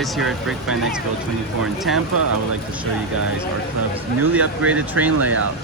guys here at Brick Fan Expo 24 in Tampa. I would like to show you guys our club's newly upgraded train layout.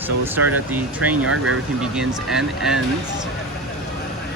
So we'll start at the train yard where everything begins and ends.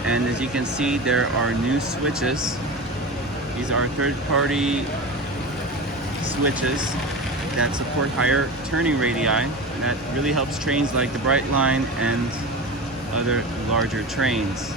And as you can see, there are new switches. These are third-party switches that support higher turning radii. That really helps trains like the Brightline and other larger trains.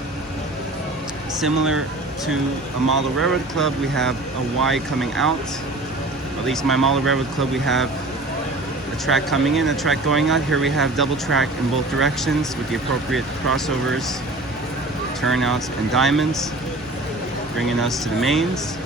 Similar to a model railroad club, we have a Y coming out. At least my model railroad club, we have a track coming in, a track going out. Here we have double track in both directions with the appropriate crossovers, turnouts, and diamonds, bringing us to the mains.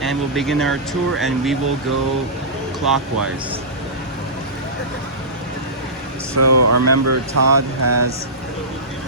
And we'll begin our tour and we will go clockwise. So our member Todd has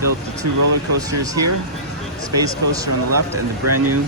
built the two roller coasters here, Space Coaster on the left and the brand new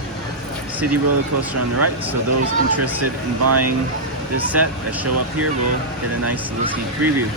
City roller coaster on the right. So those interested in buying this set that show up here will get a nice little sneak preview.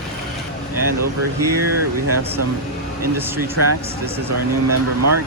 And over here we have some industry tracks. This is our new member Mark,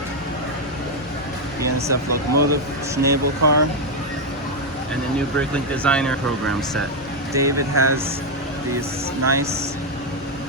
the NSF locomotive, Schnabel car, and the new Bricklink designer program set. David has this nice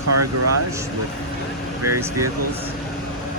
car garage with various vehicles,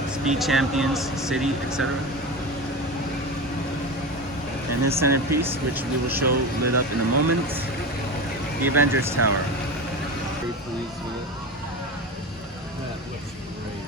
speed champions, city, etc. And his centerpiece, which we will show lit up in a moment, the Avengers Tower. Very pleased with it. That looks great.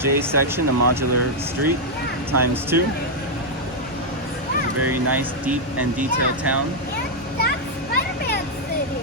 J section, a modular street, ×2. It's a very nice, deep, and detailed town. That's Spider-Man City.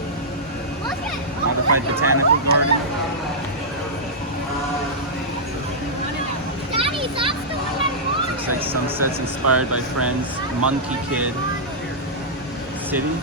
Look at Modified botanical garden. Daddy, that's the one I want. Looks like sunsets inspired by Friends, Monkey Kid City.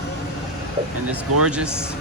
And this gorgeous, I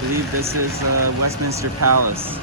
believe this is Westminster Palace.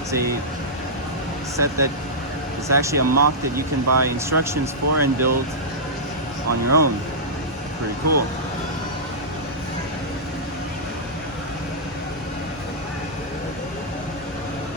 It's a set that is actually a mock that you can buy instructions for and build on your own. Pretty cool.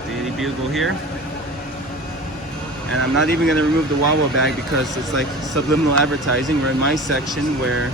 Daily Bugle here. And I'm not even going to remove the Wawa bag because it's like subliminal advertising. We're in my section where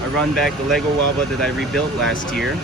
I run back the Lego Wawa that I rebuilt last year.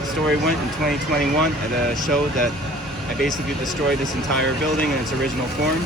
The story went in 2021 at a show that I basically destroyed this entire building in its original form.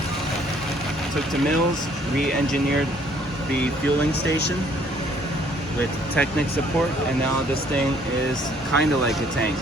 Took to Mills, re-engineered the fueling station with Technic support, and now this thing is kind of like a tank.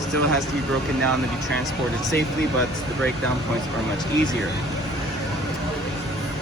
Still has to be broken down to be transported safely, but the breakdown points are much easier.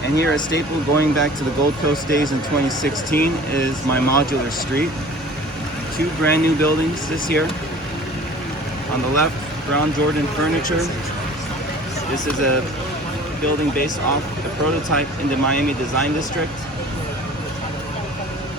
And here at Staple, going back to the Gold Coast days in 2016, is my modular street. Two brand new buildings this year. On the left, Brown Jordan Furniture. This is a building based off the prototype in the Miami Design District,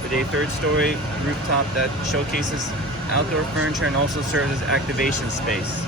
with a third-story rooftop that showcases outdoor furniture and also serves as activation space.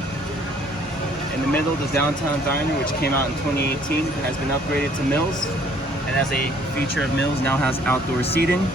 In the middle, the Downtown Diner, which came out in 2018, has been upgraded to Mills, and as a feature of Mills, now has outdoor seating.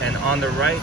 And on the right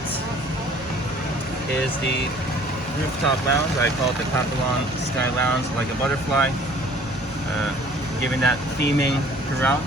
is the rooftop lounge. I call it the Papillon Sky Lounge, like a butterfly, giving that theming throughout.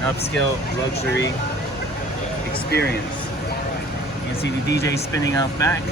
An upscale luxury experience. You can see the DJ spinning out back.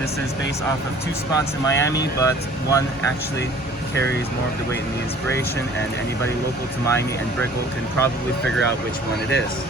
This is based off of two spots in Miami, but one actually carries more of the weight and the inspiration, and anybody local to Miami and Brickell can probably figure out which one it is.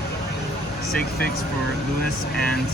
Sig Fix for Lewis and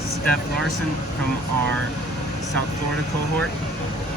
Steph Larson from our South Florida cohort,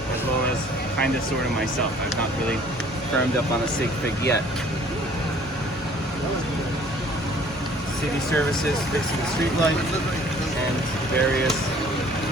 as well as kind of sort of myself. I've not really firmed up on a Sig Fig yet. City services fixing the street light and various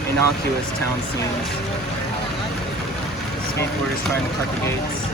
innocuous town scenes. Skateboarders trying to cut the gates.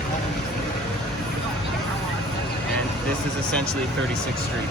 And this is essentially 36th Street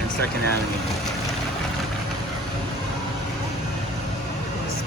and 2nd Avenue.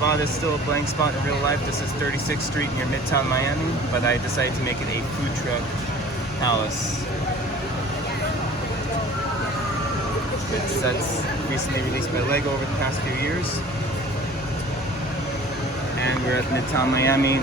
spot is still a blank spot in real life. This is 36th Street near Midtown Miami, but I decided to make it a food truck palace. With sets recently released by Lego over the past few years. And we're at Midtown Miami,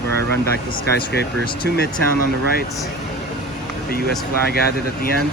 where I run back the skyscrapers to Midtown on the right, with the US flag added at the end.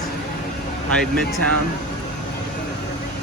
Hide Midtown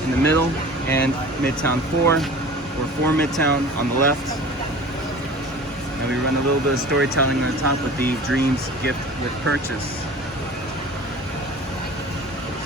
in the middle, and Midtown 4, or 4 Midtown on the left. And we run a little bit of storytelling on the top with the Dreams Gift with Purchase.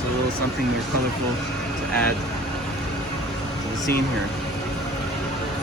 So a little something more colorful to add to the scene here.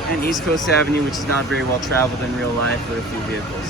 And East Coast Avenue, which is not very well traveled in real life with a few vehicles.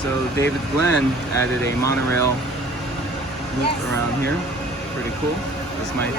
So David Glenn added a monorail loop around here. Pretty cool. This might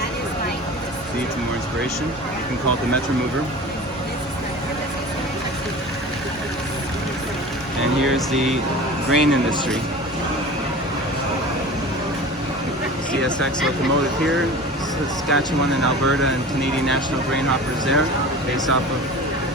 lead to more inspiration. You can call it the Metro Mover. And here's the grain industry. CSX locomotive here. Saskatchewan and Alberta and Canadian National Grain Hoppers there, based off of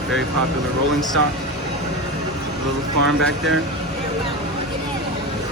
very popular rolling stock. A little farm back there.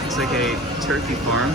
Looks like a turkey farm.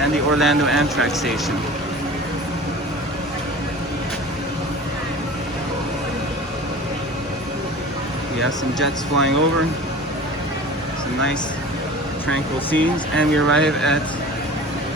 And the Orlando Amtrak station. We have some jets flying over. Some nice tranquil scenes. And we arrive at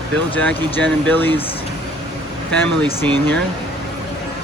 Bill, Jackie, Jen, and Billy's family scene here,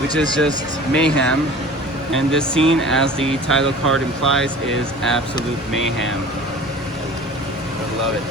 which is just mayhem. And this scene, as the title card implies, is absolute mayhem. I love it.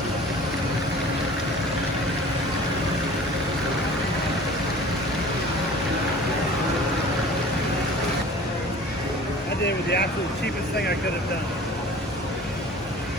I did it with the absolute cheapest thing I could have done.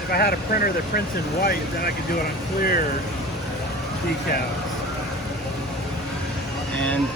If I had a printer that prints in white, then I could do it on clear decals. And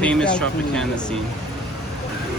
famous Tropicana scene.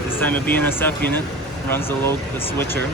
This time a BNSF unit runs the switcher.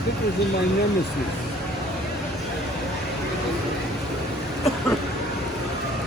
Stickers in my nemesis.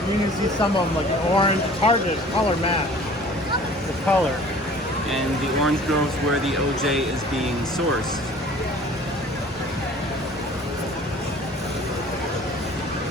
You can see some of them like an orange. It's hard to color match the color. And the orange grove is where the OJ is being sourced.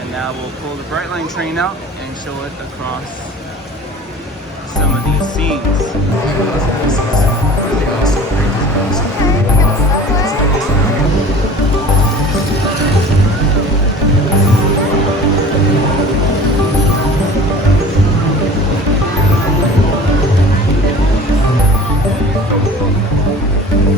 And now we'll pull the Brightline train out and show it across some of these scenes.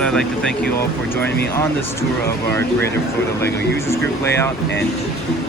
So I'd like to thank you all for joining me on this tour of our Greater Florida LEGO Users Group layout. And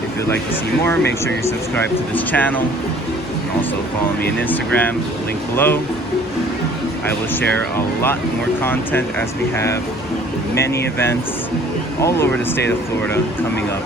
if you'd like to see more, make sure you subscribe to this channel. And also follow me on Instagram, link below. I will share a lot more content as we have many events all over the state of Florida coming up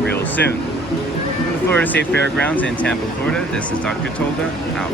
real soon. From the Florida State Fairgrounds in Tampa, Florida, this is Dr. Tolga out.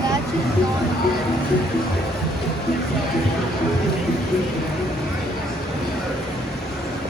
That's just